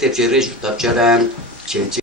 tepçeri şutap çaren, çelçek.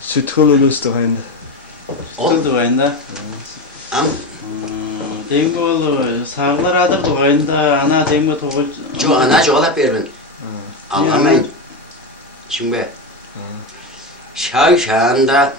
Sütkolulus durayında. Sütül durayında. Dengol sağlar adır durayında ana dengo toğul. Şu ana çoğalap verin. Anlamayın. Şimdi şahanda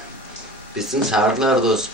bizim sarılar dost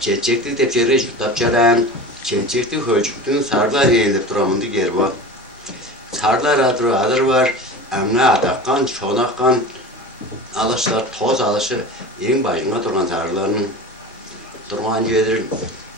çelçekli tepçeri şutap çaren, çelçekli hölçüktün sarılar yayılıp duramındı ger var. Sarılar adır var, emne adakkan, çoğunakkan, alışlar, toz alışı en başına duran sarıların durman yedir.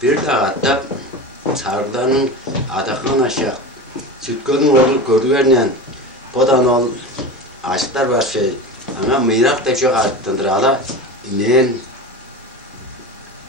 Bir de hatta sarıların adakkan aşağı sütkölün olur gördüğünden bodan ol aşıklar var şey ama mirak da çok arttındır ala inen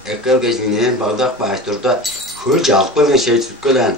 ekkel geç inen bağdak baştırda kör çalıklı ve şey sütkölen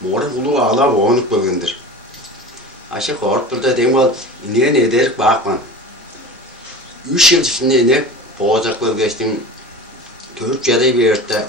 morun ulu ala boğunuk bölündür aşık korkturda demal inen ederik bakman 3 yıl içinde inek boğacaklar geçtim Türkçe'de bir yerde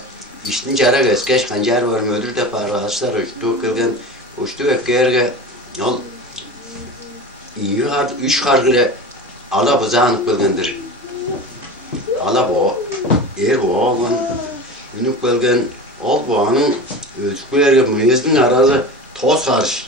işin çara geçkeş kancar var müdür de paraslar uçtu kılgın uçtu ekkerge yol iyi har 3 kargıre ala bızanık bölgendir ala bo boğan ünük bölgen ol boğanın ölçülerge müezzin arazı toz karşı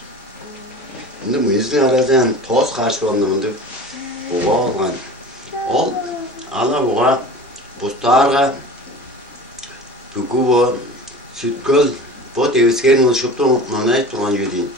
şimdi müezzin arazıdan toz karşı olmadı boğan ol ala boğa bustarga Tukuvo, sütköl, bu devskenin oluşuptu manayet duran yediğin.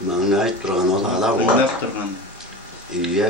Manayet duran ol hala var. İyi.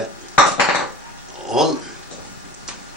Ol,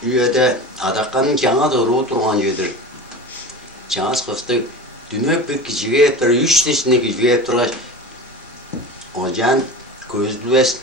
üyede adakkanın kağına doğru duran yedir. Çağız kıftık, dünüp bir kişiye yaptır, 3 dişini kişiye yaptırlar. Ocan, gözlüves,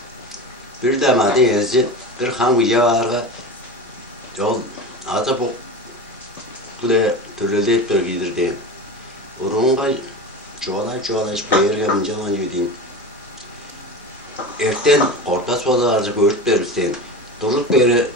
bir de madde yazı, bir han bir varga. Yol, adı bu. Böyle türlüleyip de gidirdim. Orunga çoğalaş bayır yapıncalan yediğim. Erten orta soğularca görüp verirsen, durup beri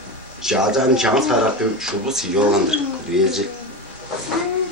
Şahdan şans tarafı şubu siyolandır, duyacak.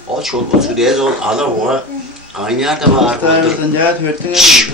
O şubu süreyaz ol, ala oğa kaynar da bağır boldur.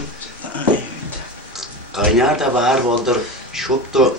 Kaynar da bağır boldur, şup da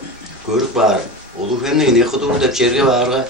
görüp bağır. Olu hem ne kudur da çerge bağırga.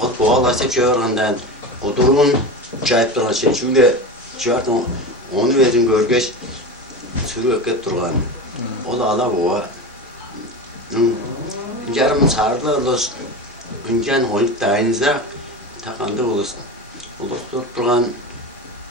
O boğalaşıp çağırgandan, o durumun çayıp duran şey, çünkü çağırdan onu verin görgeç, sürü ökep durgan. O da ala boğa. Yarım sarılar olsun, güncen hoyup dayınıza takanda olsun. Olsun durgan,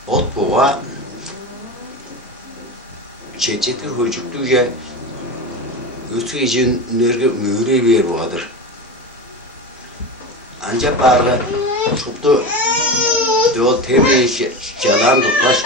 ot boğa, çeçeti hocukluca, üstü için nörge mühüre bir boğadır. Ancak bağırga çuptu yol temeyi çalan tutmaş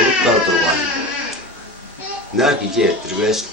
durup da durgan. Ne gece ettirmez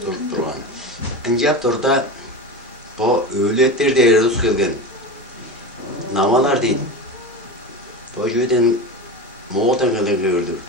durup durgan. Ancak orada bu öğletler de eruz kılgın. Namalar değil. Bu yüzden Moğol'dan kılgın gördüm.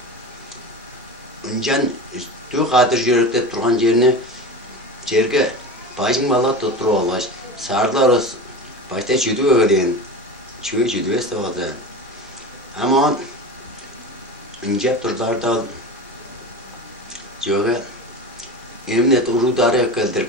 Ancak üstü kadir yörükte durgan yerini çerge başın bala tutturup alaş. Sarılar olsun. Başta çüdü öğren, çüdü istevadı. Ama ince turlarda çoğu emniyet urudarı kıldır,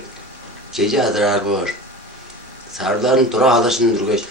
çece azrar var. Sarıların tura alışın durgeç.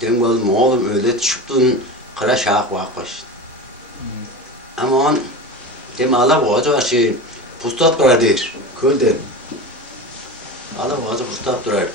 Den bol Moğolum öyle çıktın kıra şah vakbaş. Ama dem ala boğazı var şey pustat duradır, kölden. Ala boğazı pustat durar.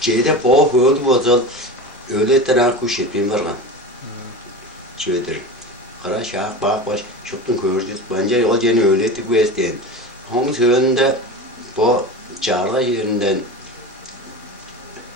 Çeyde boğuk öldü bozul, öyle teren kuş etmeyim vargan. Çeydir. Kara şah bakbaş, şuptun körcüz. Bence yol yeni öyle etti bu esteyen. Onun söylediğinde bu çağrıla yerinden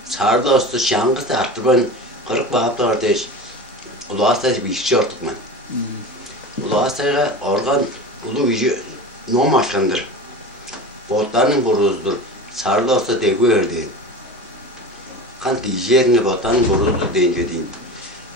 sarı dostu şangı tarttı ben 40 bağıp da kardeş. Ulu hastayı bir işçi ortuk ben. Ulu hastayla organ ulu gücü nom aşkandır. Botlarının boruzudur. Sarılı olsa degu erdi. Kan diyeceğini botanın boruzudur deyince deyin.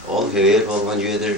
Ol hever olman cüyedir.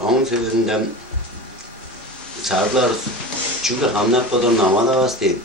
Onun sebebinden sarılar çünkü hamnak kadar namada vas deyin.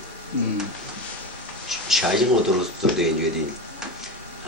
Şaycın oturustur deyince deyin.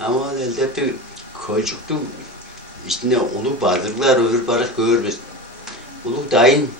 Ama elde koçuktu içinde ulu bazırlar öbür barış görürüz. Ulu dayın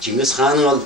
Cengiz Han'ın al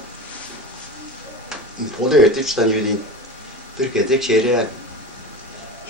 Polu etip çıtan deyin. Bir ketek şehre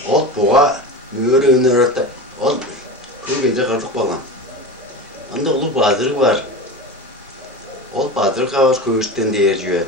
ol boğa mühürü önüne örtte. Ol kuru gece kardık balan. Anda ulu bazırı var. Ol bazırı kavaz kövüşten değerciyor.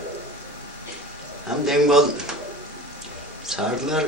Hem de ol sarılar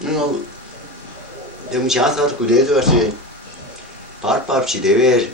ne ol demin şanslar kudeydi var şey. Par çidever.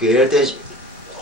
Gerde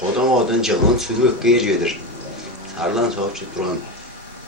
kodan çalın sürüp geriyordur. Sarılan soğuk duran.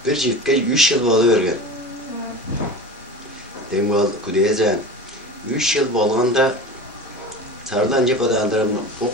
Bir çiftke 3 yıl oluvergen. Demin ol kudeyzen. 3 yıl bolğanda sarılan cepadan bu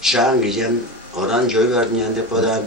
çağın gecem oran joy verdin yani depodan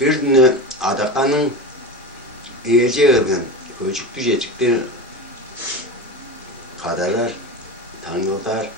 bir gün adakanın iyece ergen köçüktü geçikti kadarlar tanrılar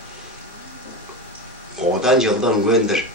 kodan yıldan göndir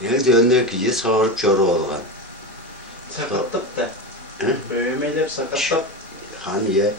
yani önüne kiye sağırıp çoru olgan Sakatlık da. Hı? Böyümelep sakatlık. Han ye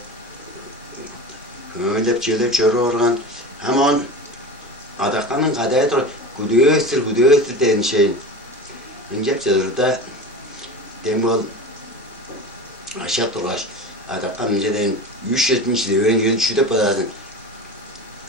öylep çoru olgan hemen adakanın kadayı dur güdüğüstür den şeyin. Öncep çadırda demol aşağı tulaş. Adakan önceden 370 devren yön şuda padasın.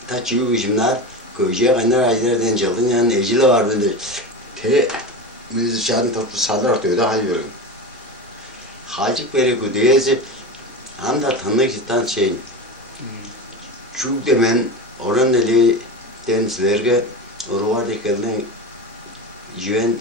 Ta çiğ gücümler köyceğe kaynar aylardan çaldın yani ecili var böyle. Te müzik şahın toplu saldır ortaya hal verin. Halcık beri güdüğüzü hem de tanık cidden şeyin. Çünkü demen oran eli denizlerge Oruvardaki yüen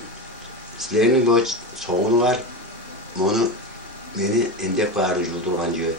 sizlerinin bu soğunu var. Onu beni endek bağırı juldurgan diyor.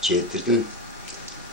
Çetirdim.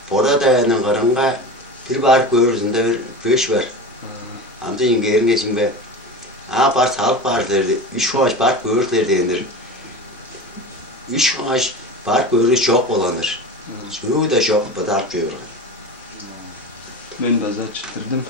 Orada dayanın karınga bir bar görürsünde bir köş var. Amca yengeyerin geçin be. Ha bar sağlık bar derdi. 3 kumaş bar görürler denir. 3 kumaş bar görürüz çok olanır. Suyu da çok badar görür. Men baza çıtırdım.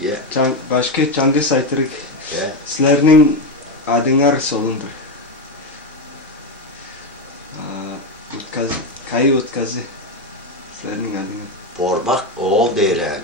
Yeah. Başka çangi saytırık. Yeah. Sizlerinin adınlar solundur. Kayı utkazı. Sizlerinin adını. Borbak oğul deyren.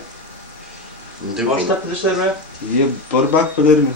Başta bilirler mi? İyi, borbak bilir mi?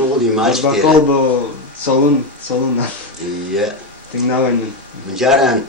Oğul imaj Borbak deyren. ol bu solundan. İyi. Dinlemeyin. Mücaren.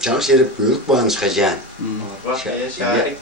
Çağ şerif büyük bağın çıkacaksın. Bak şarik.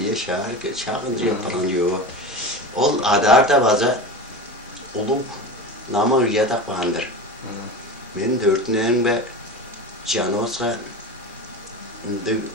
İyi şarik. Çağın diyor falan diyor. Ol adar da baza olup namı yatak bağındır. Men dörtünen be Canos'a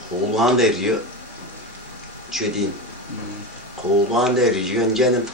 Hoğlan deriyor. Çödin. Hoğlan deriyor canım.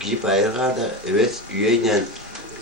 Bir bayrağı da evet üyeyle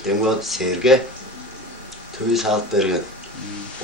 demek serge tüy salt bergen.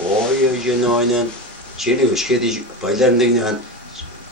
Oy yönü oynan. Çeli hoşkedi baylarında yine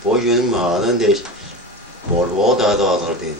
bu yönün mahalan değil. Borbo da alır değil.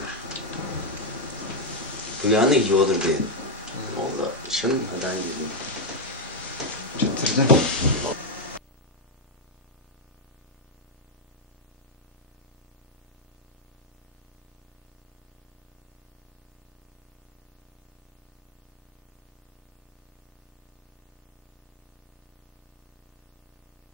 Bu yanı iyi olur değil. Valla şun adan gibi. Çıtırdım.